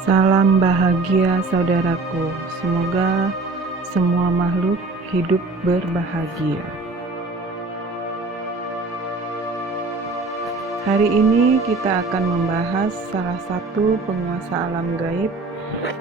Salam bahagia saudaraku, semoga semua makhluk hidup berbahagia. Hari ini kita akan membahas salah satu penguasa alam gaib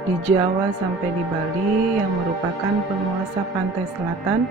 di Jawa sampai di Bali yang merupakan penguasa pantai selatan,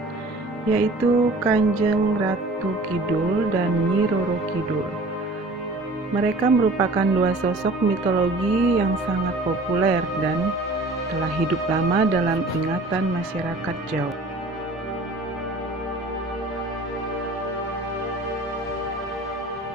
yaitu Kanjeng Ratu Kidul dan Nyi Roro Kidul. Mereka merupakan dua sosok mitologi yang sangat populer dan telah hidup lama dalam ingatan masyarakat Jawa.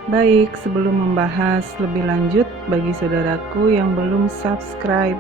Baik, sebelum membahas lebih lanjut, bagi saudaraku yang belum subscribe,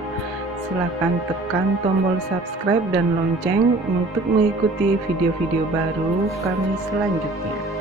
silakan tekan tombol subscribe dan lonceng untuk mengikuti video-video baru kami selanjutnya.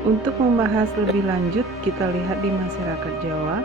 Untuk membahas lebih lanjut, kita lihat di masyarakat Jawa,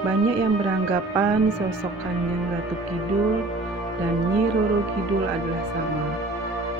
banyak yang beranggapan sosok Kanjeng Ratu Kidul dan Nyi Roro Kidul adalah sama.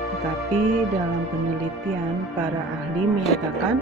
Tetapi dalam penelitian, para ahli menyatakan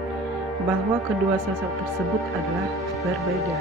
bahwa kedua sosok tersebut adalah berbeda.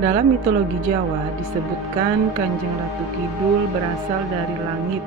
Dalam mitologi Jawa disebutkan Kanjeng Ratu Kidul berasal dari langit,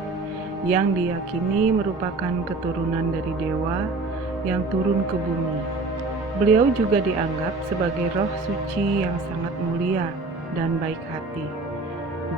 yang diyakini merupakan keturunan dari dewa yang turun ke bumi. Beliau juga dianggap sebagai roh suci yang sangat mulia dan baik hati.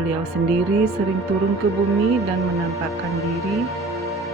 Beliau sendiri sering turun ke bumi dan menampakkan diri,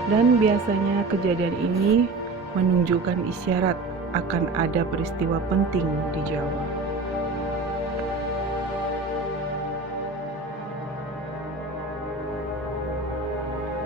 dan biasanya kejadian ini menunjukkan isyarat akan ada peristiwa penting di Jawa.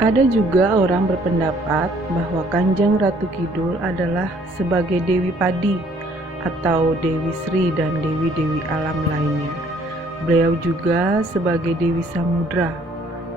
Ada juga orang berpendapat bahwa Kanjeng Ratu Kidul adalah sebagai Dewi Padi atau Dewi Sri dan dewi-dewi alam lainnya. Beliau juga sebagai Dewi Samudra,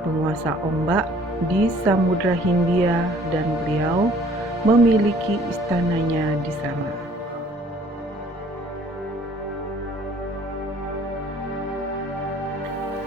penguasa ombak di Samudra Hindia, dan beliau memiliki istananya di sana.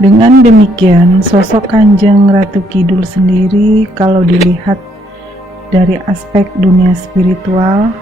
Dengan demikian, sosok Kanjeng Ratu Kidul sendiri kalau dilihat dari aspek dunia spiritual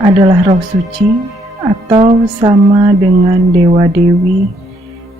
adalah roh suci atau sama dengan dewa-dewi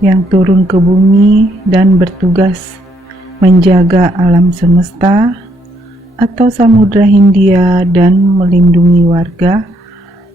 yang turun ke bumi dan bertugas menjaga alam semesta atau Samudra Hindia dan melindungi warga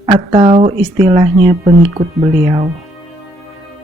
atau istilahnya pengikut beliau.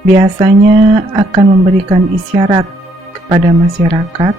Biasanya akan memberikan isyarat kepada masyarakat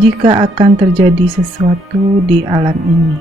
jika akan terjadi sesuatu di alam ini.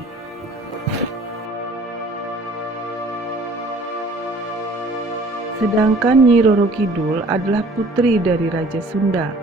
Sedangkan Nyi Roro Kidul adalah putri dari Raja Sunda.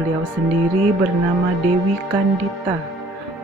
Beliau sendiri bernama Dewi Kandita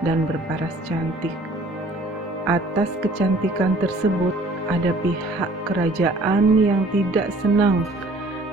dan berparas cantik. Atas kecantikan tersebut, ada pihak kerajaan yang tidak senang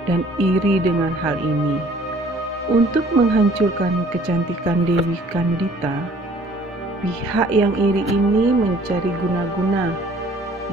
dan iri dengan hal ini. Untuk menghancurkan kecantikan Dewi Kandita, pihak yang iri ini mencari guna-guna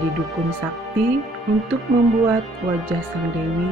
di dukun sakti untuk membuat wajah sang dewi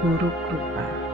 buruk rupa.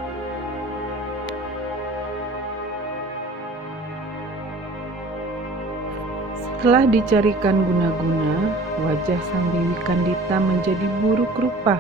Setelah dicarikan guna-guna, wajah sang Dewi Kandita menjadi buruk rupa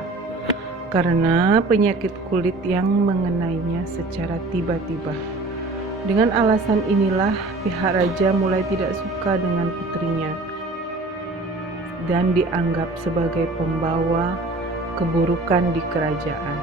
karena penyakit kulit yang mengenainya secara tiba-tiba. Dengan alasan inilah pihak raja mulai tidak suka dengan putrinya dan dianggap sebagai pembawa keburukan di kerajaan.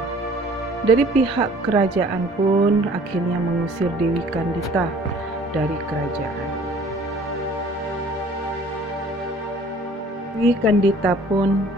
Dari pihak kerajaan pun akhirnya mengusir Dewi Kandita dari kerajaan. Dewi Kandita pun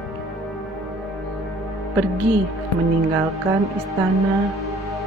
pergi meninggalkan istana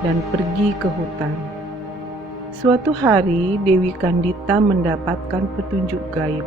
dan pergi ke hutan. Suatu hari Dewi Kandita mendapatkan petunjuk gaib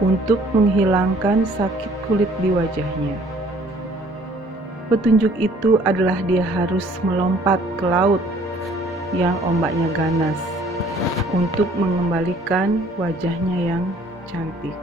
untuk menghilangkan sakit kulit di wajahnya. Petunjuk itu adalah dia harus melompat ke laut yang ombaknya ganas untuk mengembalikan wajahnya yang cantik.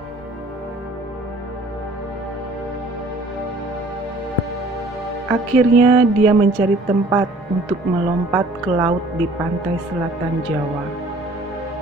Akhirnya dia mencari tempat untuk melompat ke laut di pantai selatan Jawa.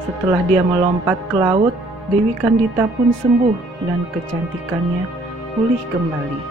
Setelah dia melompat ke laut, Dewi Kandita pun sembuh dan kecantikannya pulih kembali.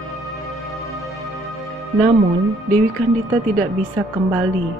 Namun, Dewi Kandita tidak bisa kembali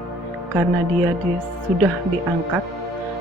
karena dia sudah diangkat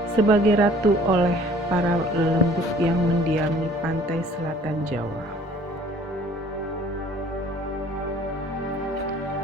sebagai ratu oleh para lembut yang mendiami pantai selatan Jawa.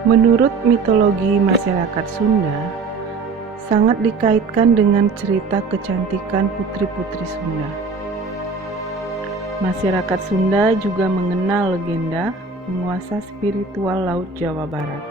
Menurut mitologi masyarakat Sunda, sangat dikaitkan dengan cerita kecantikan putri-putri Sunda. Masyarakat Sunda juga mengenal legenda penguasa spiritual Laut Jawa Barat,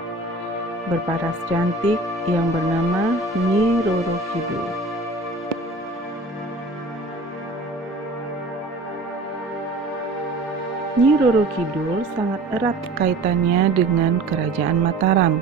berparas cantik yang bernama Nyi Roro Kidul. Nyi Roro Kidul sangat erat kaitannya dengan Kerajaan Mataram.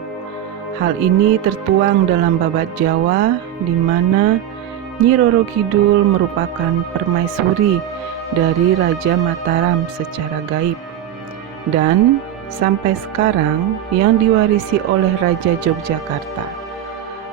Hal ini tertuang dalam Babat Jawa, di mana Nyi Roro Kidul merupakan permaisuri dari Raja Mataram secara gaib, dan sampai sekarang yang diwarisi oleh Raja Yogyakarta.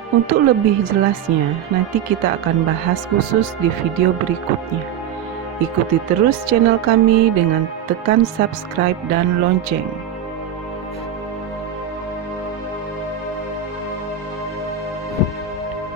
Untuk lebih jelasnya, nanti kita akan bahas khusus di video berikutnya. Ikuti terus channel kami dengan tekan subscribe dan lonceng.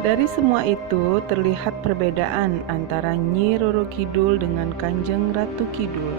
Dari semua itu terlihat perbedaan antara Nyi Roro Kidul dengan Kanjeng Ratu Kidul.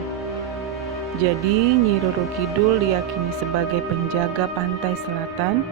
Jadi Nyi Roro Kidul diyakini sebagai penjaga pantai selatan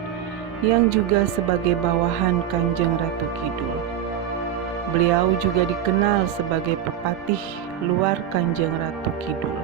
yang juga sebagai bawahan Kanjeng Ratu Kidul. Beliau juga dikenal sebagai pepatih luar Kanjeng Ratu Kidul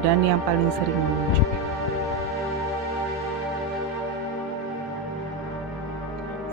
dan yang paling sering menunjuk.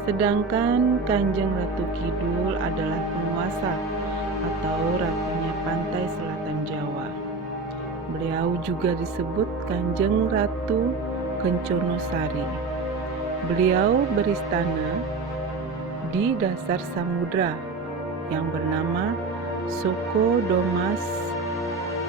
Sedangkan Kanjeng Ratu Kidul adalah penguasa atau ratunya pantai selatan Jawa. Beliau juga disebut Kanjeng Ratu Kenconosari. Beliau beristana di dasar samudra yang bernama Soko Domas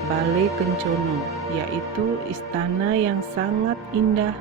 Bale Kencono, yaitu istana yang sangat indah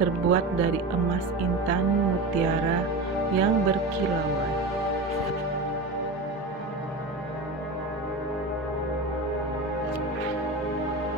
terbuat dari emas intan mutiara yang berkilauan.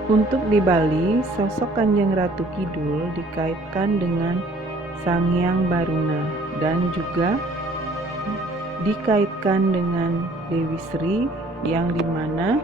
Untuk di Bali, sosok Kanjeng Ratu Kidul dikaitkan dengan Sanghyang Baruna dan juga dikaitkan dengan Dewi Sri yang dimana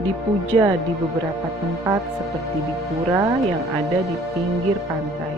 dipuja di beberapa tempat seperti di pura yang ada di pinggir pantai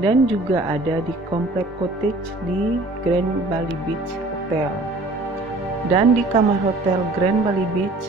dan juga ada di komplek cottage di Grand Bali Beach Hotel dan di kamar hotel Grand Bali Beach.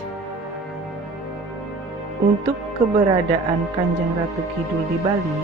Untuk keberadaan Kanjeng Ratu Kidul di Bali,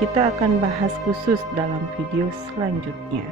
kita akan bahas khusus dalam video selanjutnya.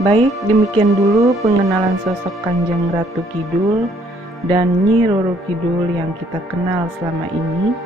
Baik, demikian dulu pengenalan sosok Kanjeng Ratu Kidul dan Nyi Roro Kidul yang kita kenal selama ini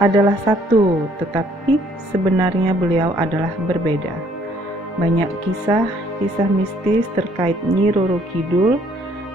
adalah satu, tetapi sebenarnya beliau adalah berbeda. Banyak kisah mistis terkait Nyi Roro Kidul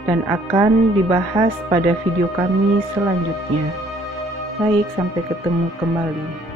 dan akan dibahas pada video kami selanjutnya. Baik, sampai ketemu kembali.